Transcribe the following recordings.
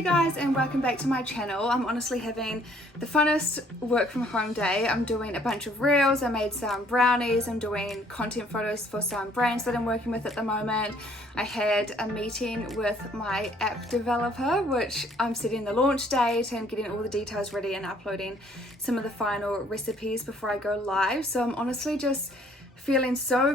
Hey guys, and welcome back to my channel. I'm honestly having the funnest work from home day. I'm doing a bunch of reels, I made some brownies, I'm doing content photos for some brands that I'm working with at the moment. I had a meeting with my app developer, which I'm setting the launch date and getting all the details ready and uploading some of the final recipes before I go live. So I'm honestly just feeling so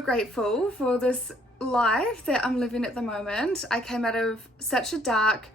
grateful for this life that I'm living at the moment. I came out of such a dark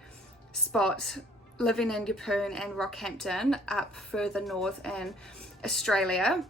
spot living in Yeppoon and Rockhampton up further north in Australia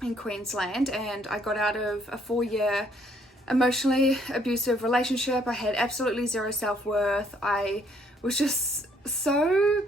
in Queensland, and I got out of a 4-year emotionally abusive relationship. I had absolutely zero self-worth. I was just so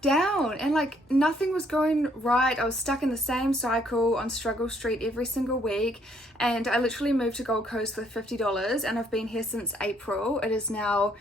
down and like nothing was going right. I was stuck in the same cycle on Struggle Street every single week, and I literally moved to Gold Coast with $50 and I've been here since April. It is now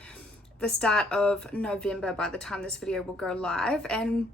the start of November by the time this video will go live, and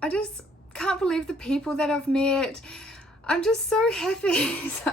I just can't believe the people that I've met. I'm just so happy. So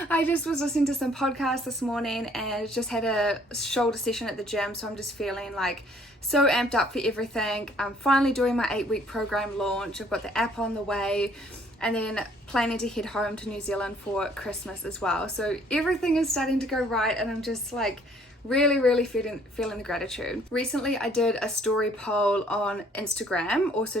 I just was listening to some podcasts this morning and just had a shoulder session at the gym, so I'm just feeling like so amped up for everything. I'm finally doing my 8-week program launch. I've got the app on the way, and then planning to head home to New Zealand for Christmas as well. So everything is starting to go right, and I'm just like really feeling the gratitude. Recently I did a story poll on Instagram. Also,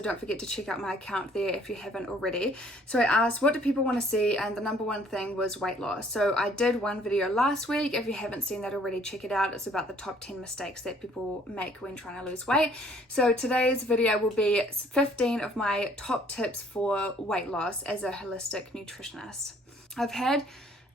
don't forget to check out my account there if you haven't already. So I asked, what do people want to see? And the number one thing was weight loss. So I did one video last week. If you haven't seen that already, check it out. It's about the top 10 mistakes that people make when trying to lose weight. So today's video will be 15 of my top tips for weight loss as a holistic nutritionist. I've had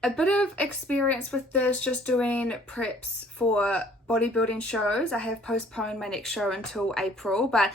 a bit of experience with this just doing preps for bodybuilding shows. I have postponed my next show until April, but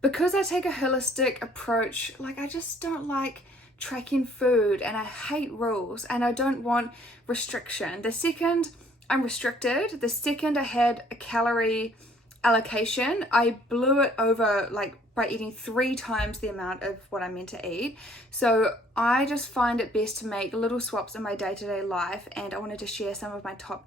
because I take a holistic approach, like I just don't like tracking food and I hate rules and I don't want restriction. The second I'm restricted, the second I had a calorie allocation, I blew it over like by eating 3 times the amount of what I meant to eat. So I just find it best to make little swaps in my day-to-day life, and I wanted to share some of my top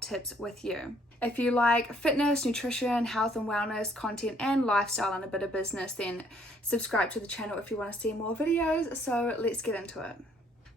tips with you. If you like fitness, nutrition, health and wellness content and lifestyle and a bit of business, then subscribe to the channel if you want to see more videos. So let's get into it.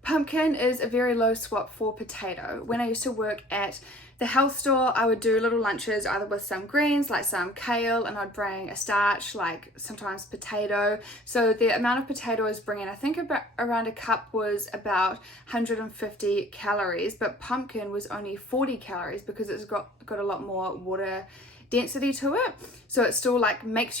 Pumpkin is a very low swap for potato. When I used to work at the health store, I would do little lunches either with some greens like some kale, and I'd bring a starch like sometimes potato. So the amount of potato I was bringing, I think about around a cup, was about 150 calories, but pumpkin was only 40 calories because it's got a lot more water density to it. So it still like makes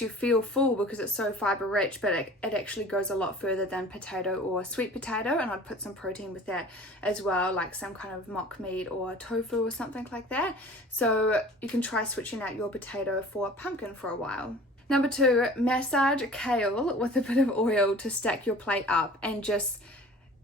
you feel full because it's so fiber rich, but it actually goes a lot further than potato or sweet potato. And I'd put some protein with that as well, like some kind of mock meat or tofu or something like that. So you can try switching out your potato for pumpkin for a while. Number 2, massage kale with a bit of oil to stack your plate up and just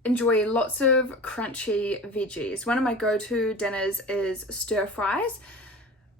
enjoy lots of crunchy veggies. One of my go-to dinners is stir fries.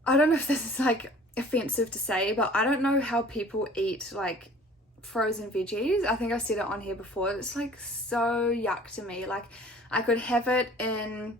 I don't know if this is like offensive to say, but I don't know how people eat like frozen veggies. I think I've said it on here before. It's like so yuck to me. Like I could have it in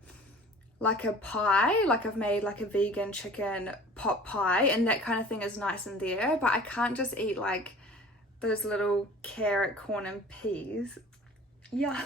like a pie, like I've made like a vegan chicken pot pie, and that kind of thing is nice in there, but I can't just eat like those little carrot, corn and peas. Yeah,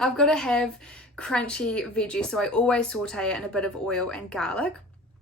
I've got to have crunchy veggies, so I always saute it in a bit of oil and garlic.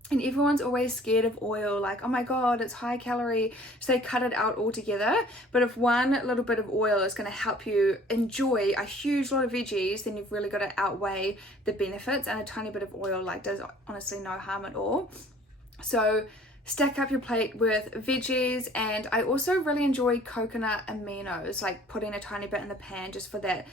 And everyone's always scared of oil, like, oh my god, it's high calorie, so they cut it out altogether. But if one little bit of oil is going to help you enjoy a huge lot of veggies, then you've really got to outweigh the benefits, and a tiny bit of oil like does honestly no harm at all. So stack up your plate with veggies. And I also really enjoy coconut aminos, like putting a tiny bit in the pan just for that,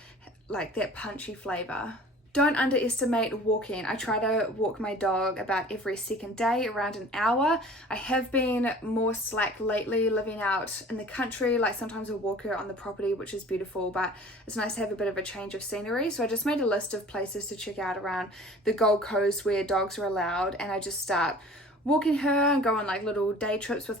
like that punchy flavor. Don't underestimate walking. I try to walk my dog about every second day, around an hour. I have been more slack lately living out in the country, like sometimes I walk her on the property, which is beautiful, but it's nice to have a bit of a change of scenery. So I just made a list of places to check out around the Gold Coast where dogs are allowed, and I just start walking her and go on like little day trips with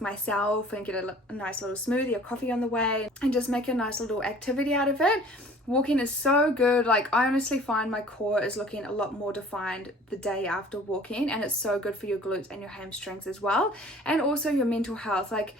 myself and get a nice little smoothie or coffee on the way and just make a nice little activity out of it. Walking is so good. Like, I honestly find my core is looking a lot more defined the day after walking, and it's so good for your glutes and your hamstrings as well, and also your mental health. Like,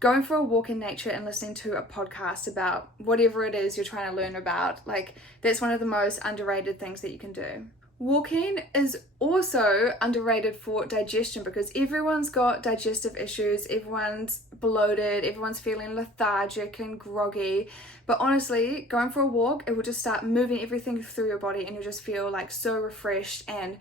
going for a walk in nature and listening to a podcast about whatever it is you're trying to learn about, like, that's one of the most underrated things that you can do. Walking is also underrated for digestion, because everyone's got digestive issues, everyone's bloated, everyone's feeling lethargic and groggy, but honestly, going for a walk, it will just start moving everything through your body, and you'll just feel like so refreshed, and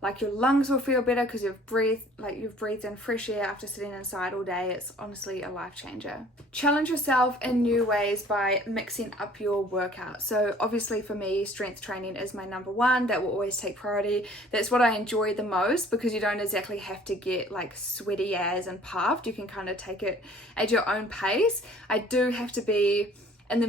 like your lungs will feel better because you've breathed in fresh air after sitting inside all day. It's honestly a life changer. Challenge yourself in new ways by mixing up your workout. So obviously for me, strength training is my number one. That will always take priority. That's what I enjoy the most, because you don't exactly have to get like sweaty as and puffed. You can kind of take it at your own pace. I do have to be in the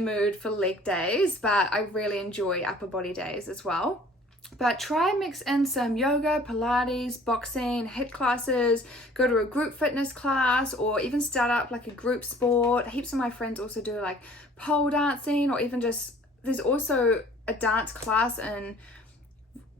mood for leg days, but I really enjoy upper body days as well. But try and mix in some yoga, Pilates, boxing, HIIT classes, go to a group fitness class, or even start up like a group sport. Heaps of my friends also do like pole dancing, or even just, there's also a dance class in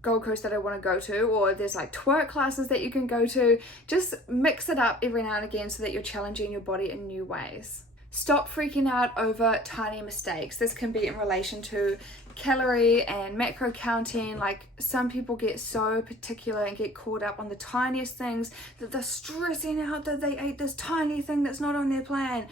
Gold Coast that I want to go to, or there's like twerk classes that you can go to. Just mix it up every now and again so that you're challenging your body in new ways. Stop freaking out over tiny mistakes. This can be in relation to calorie and macro counting. Like, some people get so particular and get caught up on the tiniest things that they're stressing out that they ate this tiny thing that's not on their plan.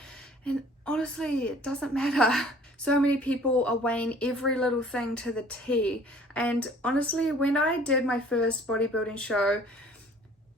And honestly, it doesn't matter. So many people are weighing every little thing to the T. And honestly, when I did my first bodybuilding show,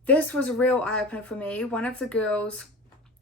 this was a real eye-opener for me. One of the girls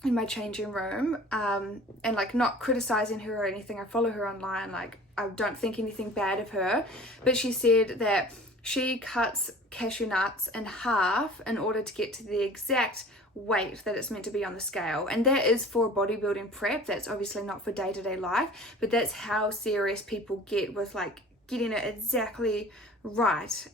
in my changing room, and like, not criticizing her or anything, I follow her online, like, I don't think anything bad of her, but she said that she cuts cashew nuts in half in order to get to the exact weight that it's meant to be on the scale. And that is for bodybuilding prep. That's obviously not for day-to-day life, but that's how serious people get with like getting it exactly right.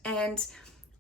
And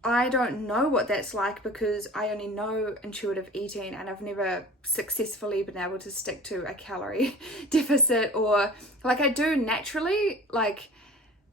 I don't know what that's like, because I only know intuitive eating, and I've never successfully been able to stick to a calorie deficit, or like, I do naturally, like,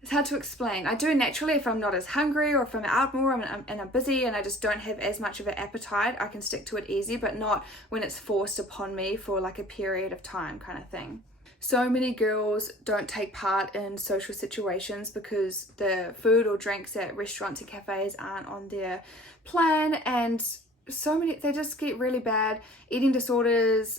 it's hard to explain. I do naturally if I'm not as hungry, or if I'm out more and I'm busy and I just don't have as much of an appetite, I can stick to it easy, but not when it's forced upon me for like a period of time kind of thing. So many girls don't take part in social situations because the food or drinks at restaurants and cafes aren't on their plan, and so many, they just get really bad eating disorders.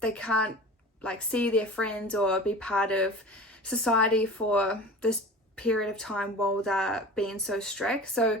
They can't like see their friends or be part of society for this period of time while they're being so strict. So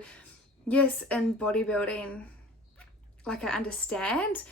yes, in bodybuilding, like, I understand,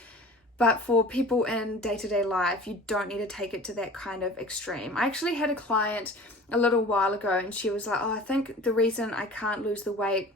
but for people in day-to-day life, you don't need to take it to that kind of extreme. I actually had a client a little while ago, and she was like, oh, I think the reason I can't lose the weight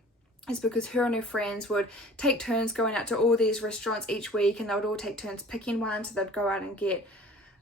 is because her and her friends would take turns going out to all these restaurants each week, and they would all take turns picking one. So they'd go out and get,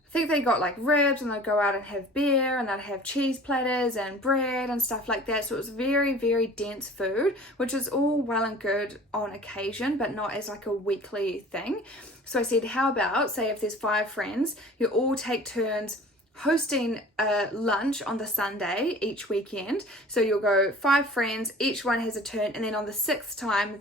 I think they got like ribs, and they'd go out and have beer, and they'd have cheese platters and bread and stuff like that. So it was very, very dense food, which is all well and good on occasion, but not as like a weekly thing. So I said, how about, say if there's 5 friends, you all take turns hosting a lunch on the Sunday each weekend. So you'll go 5 friends, each one has a turn, and then on the 6th time,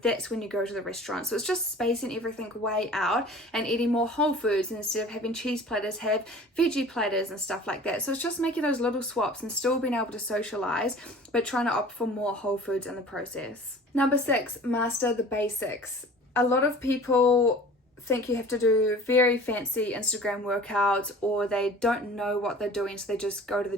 that's when you go to the restaurant. So it's just spacing everything way out and eating more whole foods, and instead of having cheese platters, have veggie platters and stuff like that. So it's just making those little swaps and still being able to socialize, but trying to opt for more whole foods in the process. Number 6, master the basics. A lot of people think you have to do very fancy Instagram workouts, or they don't know what they're doing, so they just go to the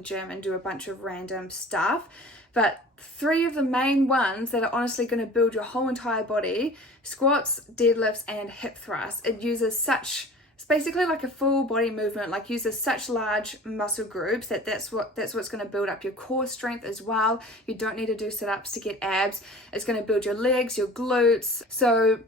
gym and do a bunch of random stuff. But 3 of the main ones that are honestly going to build your whole entire body: squats, deadlifts, and hip thrusts. It uses such, it's basically like a full body movement, like uses such large muscle groups that's what's going to build up your core strength as well. You don't need to do sit-ups to get abs. It's going to build your legs, your glutes. So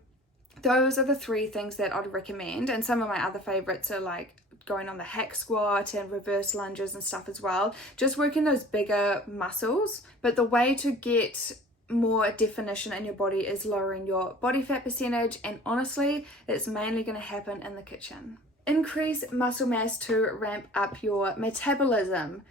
those are the 3 things that I'd recommend. And some of my other favorites are like going on the hack squat and reverse lunges and stuff as well. Just working those bigger muscles. But the way to get more definition in your body is lowering your body fat percentage. And honestly, it's mainly going to happen in the kitchen. Increase muscle mass to ramp up your metabolism.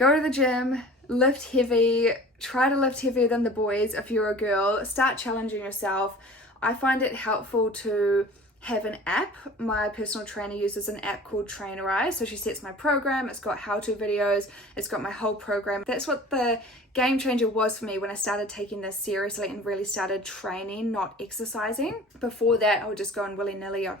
Go to the gym, lift heavy, try to lift heavier than the boys if you're a girl, start challenging yourself. I find it helpful to have an app. My personal trainer uses an app called Trainerise. So she sets my program, it's got how-to videos, it's got my whole program. That's what the game changer was for me when I started taking this seriously and really started training, not exercising. Before that, I would just go in willy-nilly, I'd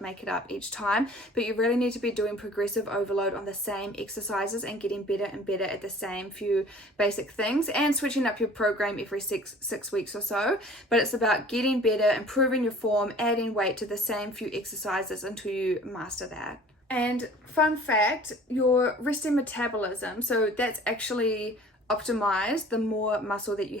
make it up each time. But you really need to be doing progressive overload on the same exercises and getting better and better at the same few basic things, and switching up your program every six weeks or so. But it's about getting better, improving your form, adding weight to the same few exercises until you master that. And fun fact, your resting metabolism, so that's actually optimized the more muscle that you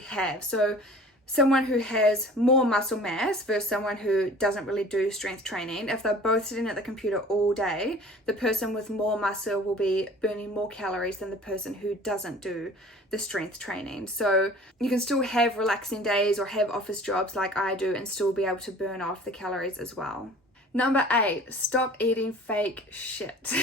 have. So someone who has more muscle mass versus someone who doesn't really do strength training, if they're both sitting at the computer all day, the person with more muscle will be burning more calories than the person who doesn't do the strength training. So you can still have relaxing days or have office jobs like I do and still be able to burn off the calories as well. Number 8, stop eating fake shit.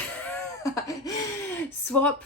Swap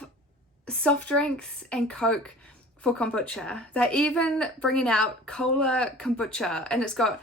soft drinks and Coke for kombucha. They're even bringing out cola kombucha, and it's got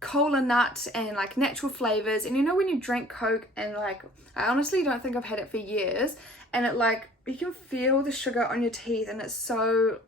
cola nut and like natural flavors. And you know when you drink Coke and like, I honestly don't think I've had it for years, and it like, you can feel the sugar on your teeth, and it's so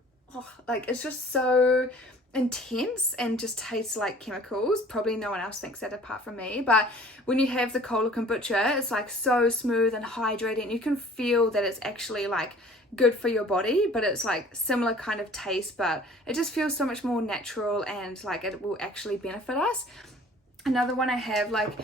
like, it's just so intense and just tastes like chemicals. Probably no one else thinks that apart from me, but when you have the cola kombucha, it's like so smooth and hydrating. You can feel that it's actually like good for your body, but it's like similar kind of taste, but it just feels so much more natural and like it will actually benefit us. Another one I have, like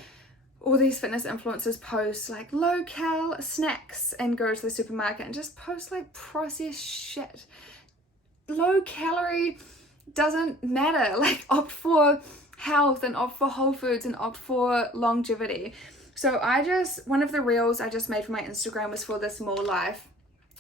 all these fitness influencers post like low cal snacks and go to the supermarket and just post like processed shit. Low calorie doesn't matter. Like, opt for health and opt for whole foods and opt for longevity. So one of the reels I just made for my Instagram was for this More Life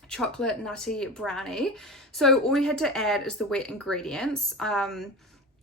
chocolate nutty brownie. So all you had to add is the wet ingredients.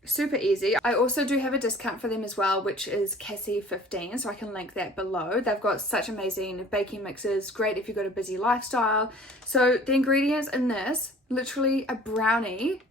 Super easy. I also do have a discount for them as well, which is Cassie15, so I can link that below. They've got such amazing baking mixes, great if you've got a busy lifestyle. So the ingredients in this, literally a brownie,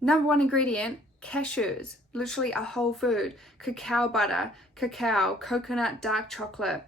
number one ingredient, cashews, literally a whole food, cacao butter, cacao, coconut dark chocolate,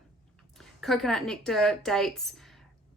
coconut nectar, dates,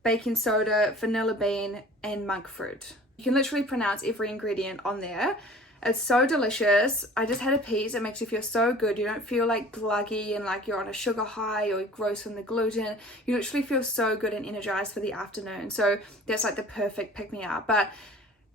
baking soda, vanilla bean, and monk fruit. You can literally pronounce every ingredient on there. It's so delicious. I just had a piece. It makes you feel so good. You don't feel like gluggy and like you're on a sugar high or gross from the gluten. You literally feel so good and energized for the afternoon. So that's like the perfect pick-me-up. But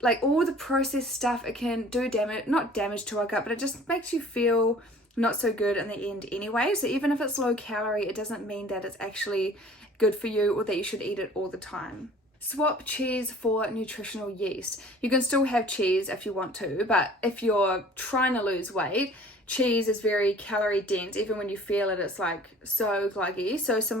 like all the processed stuff, it can do damage, not damage to our gut, but it just makes you feel not so good in the end anyway. So even if it's low calorie, it doesn't mean that it's actually good for you or that you should eat it all the time. Swap cheese for nutritional yeast. You can still have cheese if you want to, but if you're trying to lose weight, cheese is very calorie dense. Even when you feel it, it's like so gluggy. So some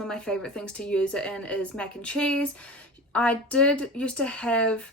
of my favorite things to use it in is mac and cheese. I used to have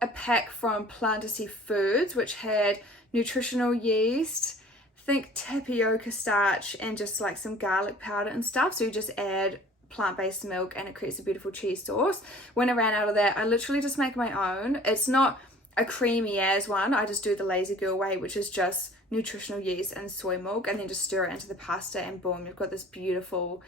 a pack from Plantasy Foods, which had nutritional yeast, think tapioca starch, and just like some garlic powder and stuff. So you just add plant-based milk and it creates a beautiful cheese sauce. When I ran out of that, I literally just make my own. It's not a creamy as one. I just do the lazy girl way, which is just nutritional yeast and soy milk, and then just stir it into the pasta, and boom, you've got this beautiful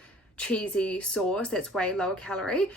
cheesy sauce that's way lower calorie.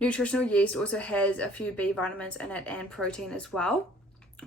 Nutritional yeast also has a few B vitamins in it and protein as well.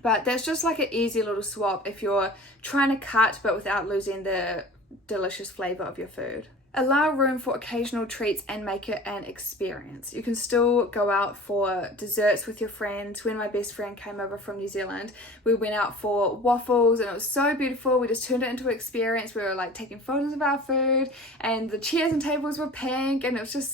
But that's just like an easy little swap if you're trying to cut but without losing the delicious flavor of your food. Allow room for occasional treats and make it an experience. You can still go out for desserts with your friends. When my best friend came over from New Zealand, we went out for waffles and it was so beautiful. We just turned it into an experience. We were like taking photos of our food and the chairs and tables were pink and it was just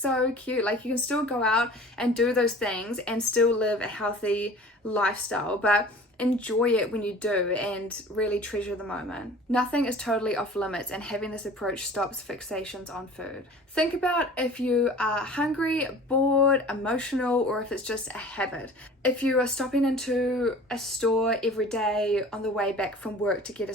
so cute. Like, you can still go out and do those things and still live a healthy lifestyle, but enjoy it when you do and really treasure the moment. Nothing is totally off limits, and having this approach stops fixations on food. Think about if you are hungry, bored, emotional, or if it's just a habit. If you are stopping into a store every day on the way back from work to get a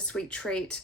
sweet treat,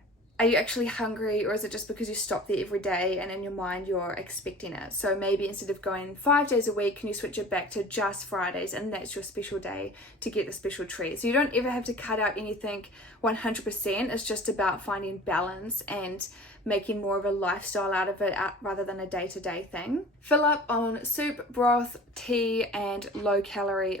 are you actually hungry, or is it just because you stop there every day and in your mind you're expecting it? So maybe instead of going 5 days a week, can you switch it back to just Fridays, and that's your special day to get the special treat? So you don't ever have to cut out anything 100%. It's just about finding balance and making more of a lifestyle out of it rather than a day-to-day thing. Fill up on soup, broth, tea, and low-calorie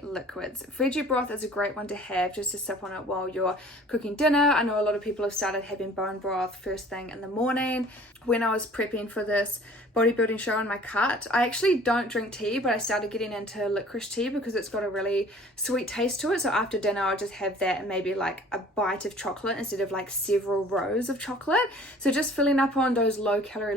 liquids. Veggie broth is a great one to have just to sip on it while you're cooking dinner. I know a lot of people have started having bone broth first thing in the morning. When I was prepping for this bodybuilding show in my cut, I actually don't drink tea, but I started getting into licorice tea because it's got a really sweet taste to it. So after dinner, I'll just have that and maybe like a bite of chocolate instead of like several rows of chocolate. So just filling up on those low calorie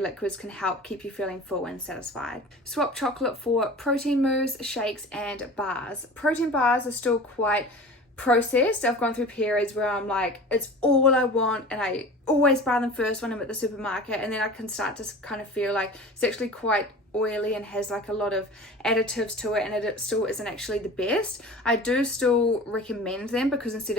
liquids can help keep you feeling full and satisfied. Swap chocolate for protein mousse, shakes, and bars. Protein bars are still quite processed. I've gone through periods where I'm like, it's all I want, and I always buy them first when I'm at the supermarket, and then I can start to kind of feel like it's actually quite oily and has like a lot of additives to it, and it still isn't actually the best. I do still recommend them because instead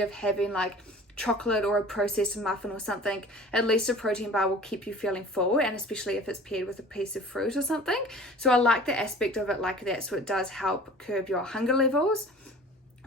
of having like chocolate or a processed muffin or something, at least a protein bar will keep you feeling full, and especially if it's paired with a piece of fruit or something. So I like the aspect of it like that, so it does help curb your hunger levels.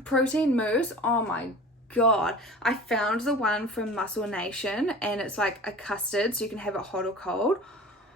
Protein mousse, oh my god, I found the one from Muscle Nation, and it's like a custard, so you can have it hot or cold.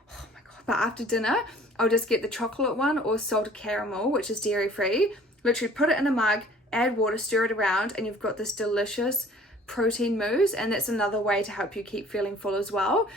Oh my god. But after dinner, I'll just get the chocolate one or salted caramel, which is dairy free. Literally put it in a mug, add water, stir it around, and you've got this delicious protein mousse. And that's another way to help you keep feeling full as well.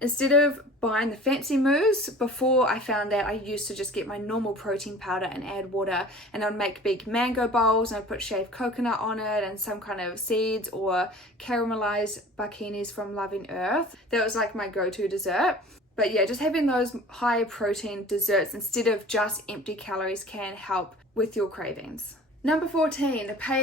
Instead of buying the fancy mousse, before I found out, I used to just get my normal protein powder and add water, and I'd make big mango bowls, and I'd put shaved coconut on it and some kind of seeds or caramelized bikinis from Loving Earth. That was like my go-to dessert. But yeah, just having those higher protein desserts instead of just empty calories can help with your cravings. Number 14, pay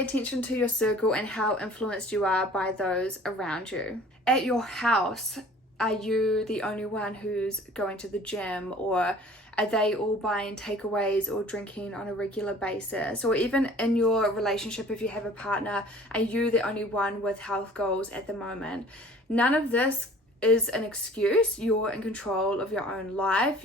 attention to your circle and how influenced you are by those around you. At your house, are you the only one who's going to the gym, or are they all buying takeaways or drinking on a regular basis? Or even in your relationship, if you have a partner, are you the only one with health goals at the moment? None of this is an excuse. You're in control of your own life.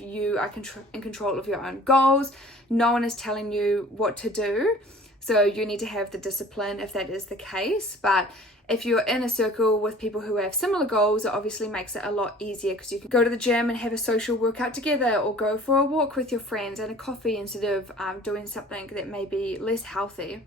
You are in control of your own goals. No one is telling you what to do. So you need to have the discipline if that is the case. But if you're in a circle with people who have similar goals, it obviously makes it a lot easier because you can go to the gym and have a social workout together, or go for a walk with your friends and a coffee instead of doing something that may be less healthy.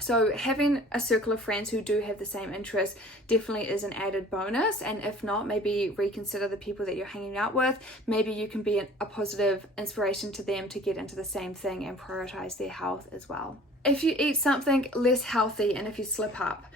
So having a circle of friends who do have the same interests definitely is an added bonus. And if not, maybe reconsider the people that you're hanging out with. Maybe you can be a positive inspiration to them to get into the same thing and prioritize their health as well. If you eat something less healthy and if you slip up,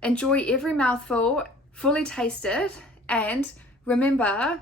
enjoy every mouthful, fully taste it, and remember,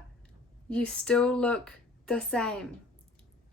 you still look the same.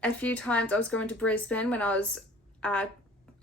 A few times I was going to Brisbane when I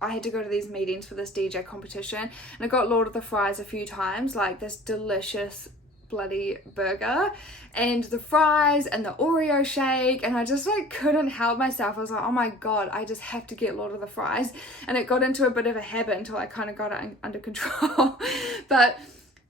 had to go to these meetings for this DJ competition, and I got Lord of the Fries a few times, like this delicious bloody burger and the fries and the Oreo shake, and I just like couldn't help myself. I was like, oh my god, I just have to get Lord of the Fries, and it got into a bit of a habit until I kind of got it under control. But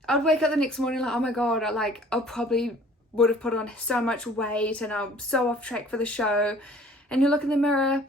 I'd wake up the next morning like, oh my god, I probably would have put on so much weight and I'm so off track for the show. And you look in the mirror,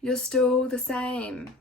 you're still the same.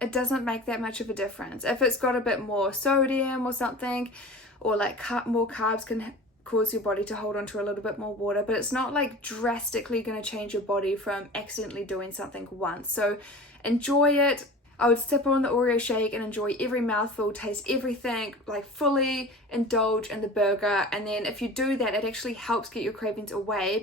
It doesn't make that much of a difference. If it's got a bit more sodium or something, or like more carbs can cause your body to hold on to a little bit more water, but it's not like drastically going to change your body from accidentally doing something once. So enjoy it. I would sip on the Oreo shake and enjoy every mouthful, taste everything, like fully indulge in the burger. And then if you do that, it actually helps get your cravings away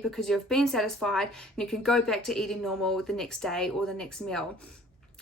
because you've been satisfied and you can go back to eating normal the next day or the next meal.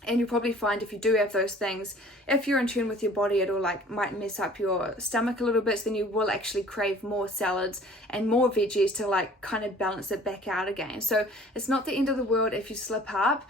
And you'll probably find if you do have those things, if you're in tune with your body, it'll might mess up your stomach a little bit, so then you will actually crave more salads and more veggies to kind of balance it back out again. So it's not the end of the world if you slip up.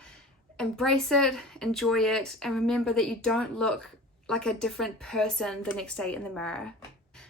Embrace it, enjoy it, and remember that you don't look like a different person the next day in the mirror.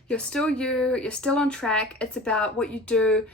You're still you, you're still on track. It's about what you do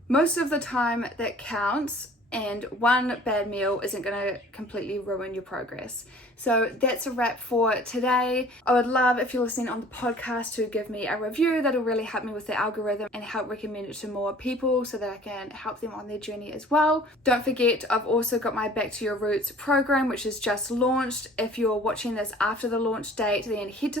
most of the time that counts. And one bad meal isn't going to completely ruin your progress. So that's a wrap for today. I would love if you're listening on the podcast to give me a review. That'll really help me with the algorithm and help recommend it to more people so that I can help them on their journey as well. Don't forget, I've also got my Back to Your Roots program, which is just launched. If you're watching this after the launch date, then head to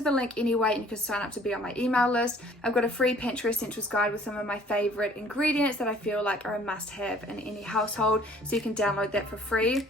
the link anyway and you can sign up to be on my email list. I've got a free Pantry Essentials guide with some of my favorite ingredients that I feel like are a must-have in any household, so you can download that for free.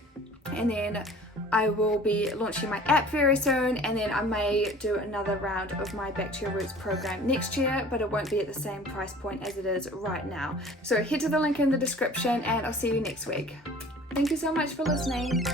And then I will be launching my app very soon, and then I may do another round of my Back to Your Roots program next year, but it won't be at the same price point as it is right now. So head to the link in the description and I'll see you next week. Thank you so much for listening.